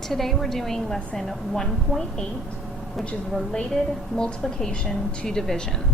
Today we're doing lesson 1.8, which is related multiplication to division.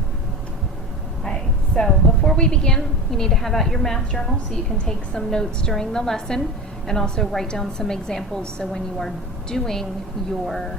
Okay, so before we begin, you need to have out your math journal so you can take some notes during the lesson and also write down some examples so when you are doing your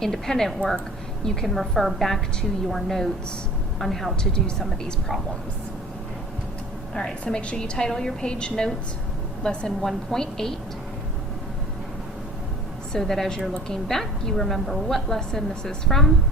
independent work, you can refer back to your notes on how to do some of these problems. All right, so make sure you title your page Notes Lesson 1.8 so that as you're looking back, you remember what lesson this is from.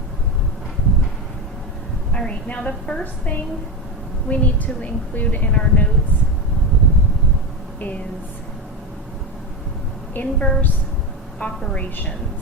All right, now the first thing we need to include in our notes is inverse operations.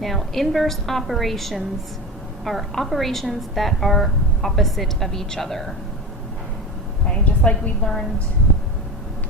Now, inverse operations are operations that are opposite of each other. Okay, just like we learned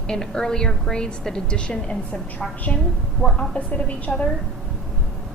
in earlier grades that addition and subtraction were opposite of each other,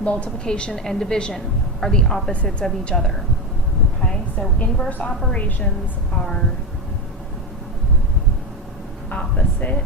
multiplication and division are the opposites of each other. Okay, so inverse operations are opposite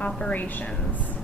operations.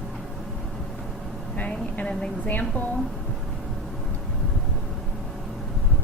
Okay, and an example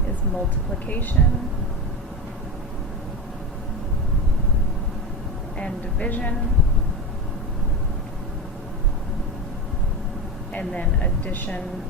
is multiplication and division, and then addition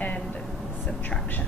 and subtraction.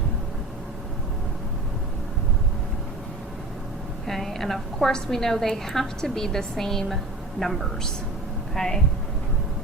Okay, and of course we know they have to be the same numbers. Okay,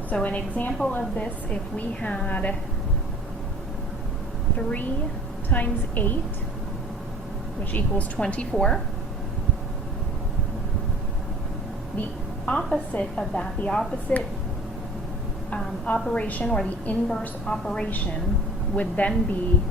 so an example of this, if we had 3 times 8, which equals 24, the opposite of that, the opposite operation or the inverse operation would then be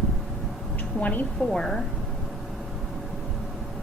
24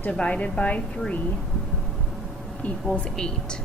divided by 3 equals 8.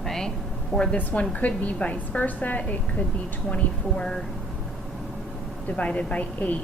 Okay? Or this one could be vice versa. It could be 24 divided by 8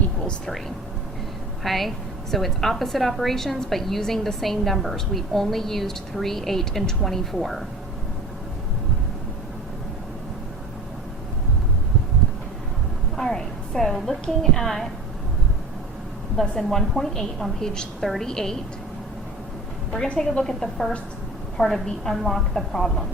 equals 3. Okay? So it's opposite operations, but using the same numbers. We only used 3, 8, and 24. All right, so looking at lesson 1.8 on page 38, we're going to take a look at the first part of the unlock the problem.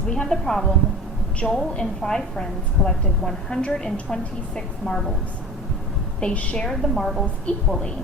So we have the problem, Joel and 5 friends collected 126 marbles. They shared the marbles equally.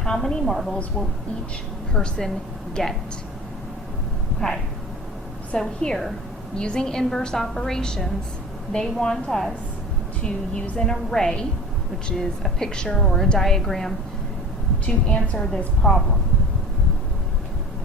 How many marbles will each person get? Okay, so here, using inverse operations, they want us to use an array, which is a picture or a diagram, to answer this problem.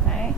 Okay?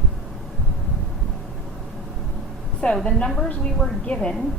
So the numbers we were given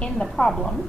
in the problem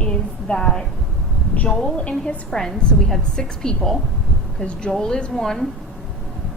is that Joel and his friends, so we had 6 people, because Joel is 1,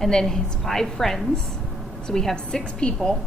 and then his 5 friends, so we have 6 people.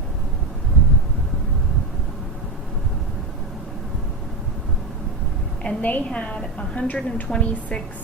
And they had 126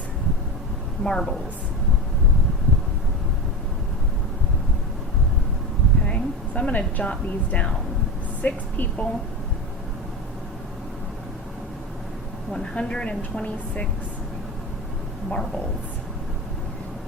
marbles. Okay, so I'm going to jot these down. 6 people, 126 marbles.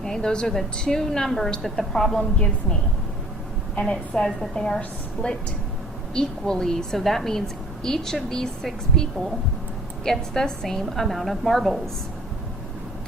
Okay, those are the 2 numbers that the problem gives me. And it says that they are split equally. So that means each of these 6 people gets the same amount of marbles.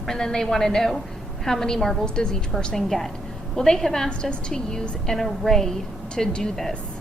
And then they want to know how many marbles does each person get. Well, they have asked us to use an array to do this.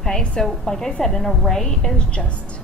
Okay, so like I said, an array is just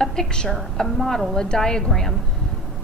a picture, a model, a diagram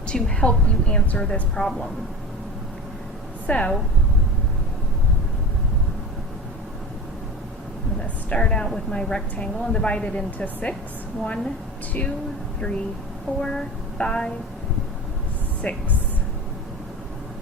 to help you answer this problem. So I'm going to start out with my rectangle and divide it into 6. 1, 2, 3, 4, 5, 6.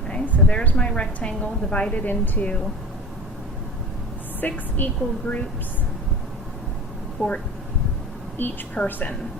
Okay, so there's my rectangle divided into 6 equal groups for each person.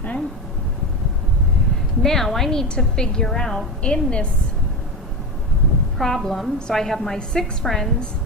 Okay. Now I need to figure out in this problem, so I have my 6 friends,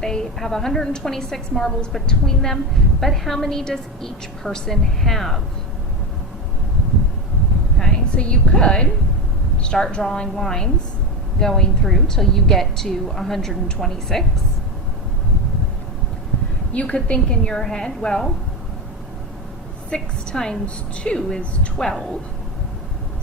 they have 126 marbles between them, but how many does each person have? Okay, so you could start drawing lines going through till you get to 126. You could think in your head, well, 6 times 2 is 12,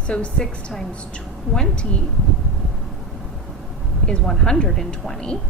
so 6 times 20 is 120,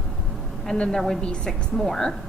and then there would be 6 more,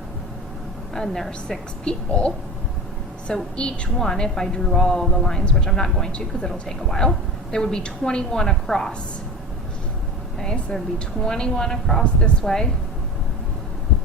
and there are 6 people, so each one, if I drew all the lines, which I'm not going to because it'll take a while, there would be 21 across. Okay, so there'd be 21 across this way,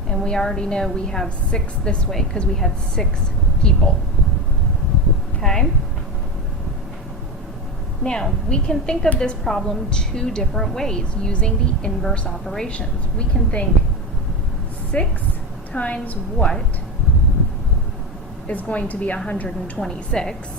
and we already know we have 6 this way because we had 6 people. Okay? Now, we can think of this problem 2 different ways using the inverse operations. We can think 6 times what is going to be 126.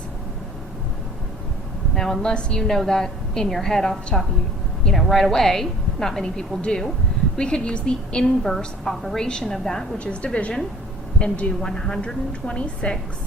Now, unless you know that in your head off the top of you know, right away, not many people do, we could use the inverse operation of that, which is division, and do 126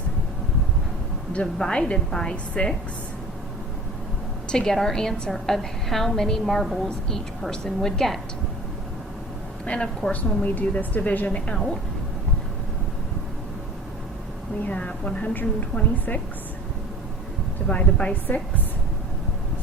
divided by 6 to get our answer of how many marbles each person would get. And of course, when we do this division out, we have 126 divided by 6.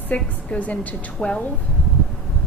6 goes into 12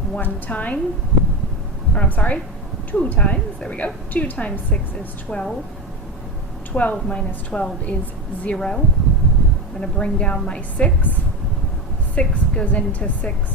one time, or I'm sorry, 2 times, there we go. 2 times 6 is 12. 12 minus 12 is 0. I'm going to bring down my 6. 6 goes into 6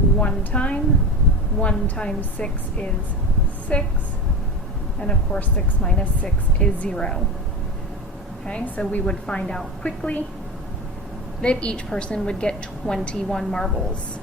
one time. 1 times 6 is 6. And of course 6 minus 6 is 0. Okay, so we would find out quickly that each person would get 21 marbles.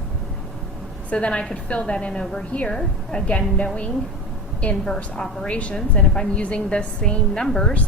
So then I could fill that in over here, again knowing inverse operations, and if I'm using the same numbers,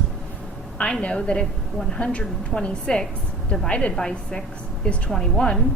I know that if 126 divided by 6 is 21,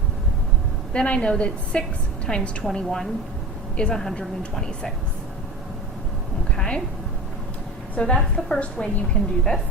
then I know that 6 times 21 is 126. Okay? So that's the first way you can do this.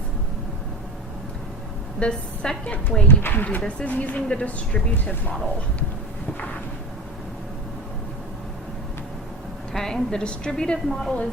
The second way you can do this is using the distributive model. Okay, the distributive model is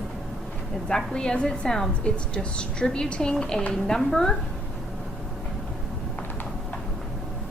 exactly as it sounds. It's distributing a number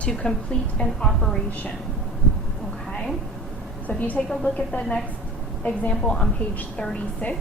to complete an operation. Okay, so if you take a look at the next example on page 36,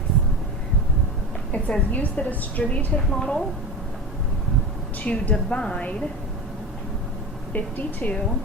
it says use the distributive model to divide 52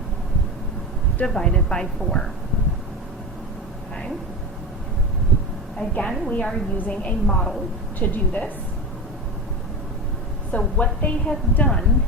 divided by 4. Okay. Again, we are using a model to do this. So what they have done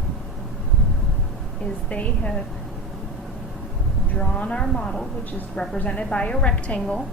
is they have drawn our model, which is represented by a rectangle.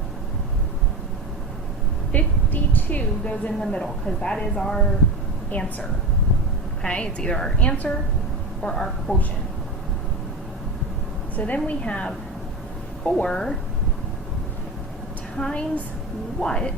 52 goes in the middle because that is our answer. Okay, it's either our answer or our quotient. So then we have 4 times what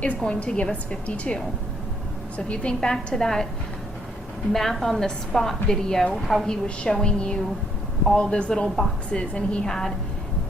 is going to give us 52. So if you think back to that math on the spot video, how he was showing you all those little boxes and he had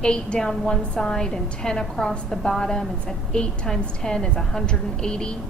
8 down one side and 10 across the bottom and said 8 times 10 is 180.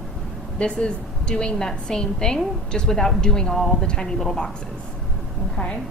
This is doing that same thing, just without doing all the tiny little boxes. Okay?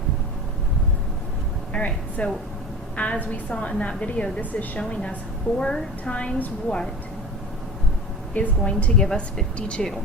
Alright, so as we saw in that video, this is showing us 4 times what is going to give us 52.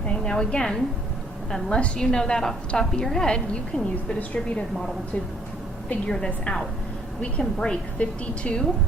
Okay, now again, unless you know that off the top of your head, you can use the distributive model to figure this out. We can break 52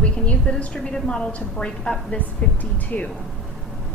we can use the distributive model to break up this 52.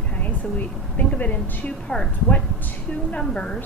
Okay, so we think of it in 2 parts. What 2 numbers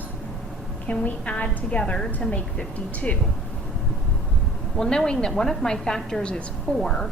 can we add together to make 52? Well, knowing that one of my factors is 4,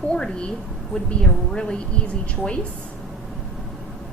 40 would be a really easy choice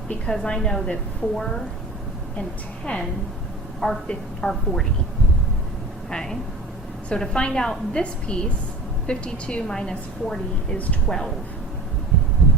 because I know that 4 and 10 are 40. Okay? So to find out this piece, 52 minus 40 is 12.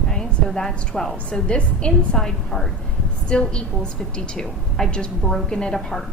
Okay, so that's 12. So this inside part still equals 52. I've just broken it apart.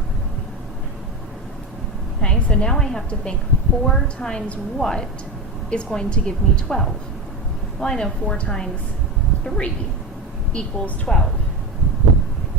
Okay, so now I have to think 4 times what is going to give me 12? Well, I know 4 times 3 equals 12.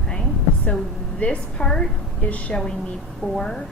Okay, so this part is showing me 4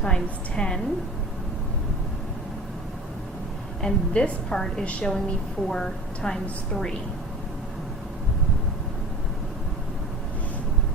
times 10. And this part is showing me 4 times 3.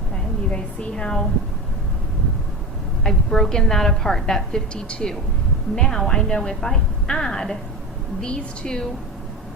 Okay, do you guys see how I've broken that apart, that 52. Now I know if I add these two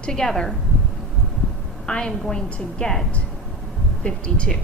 together, I am going to get 52.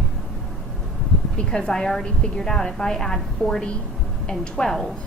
Because I already figured out if I add 40 and 12,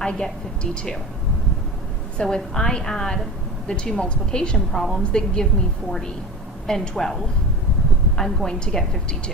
I get 52. So if I add the two multiplication problems that give me 40 and 12, I'm going to get 52.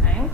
Okay?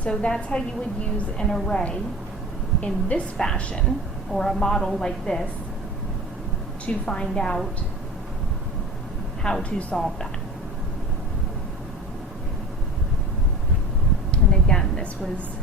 So that's how you would use an array in this fashion, or a model like this, to find out how to solve that. And again, this was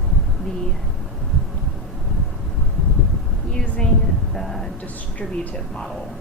using the distributive model.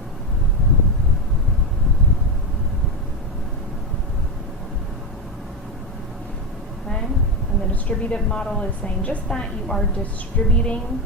Okay? And the distributive model is saying just that you are distributing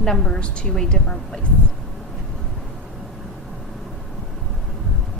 numbers to a different place.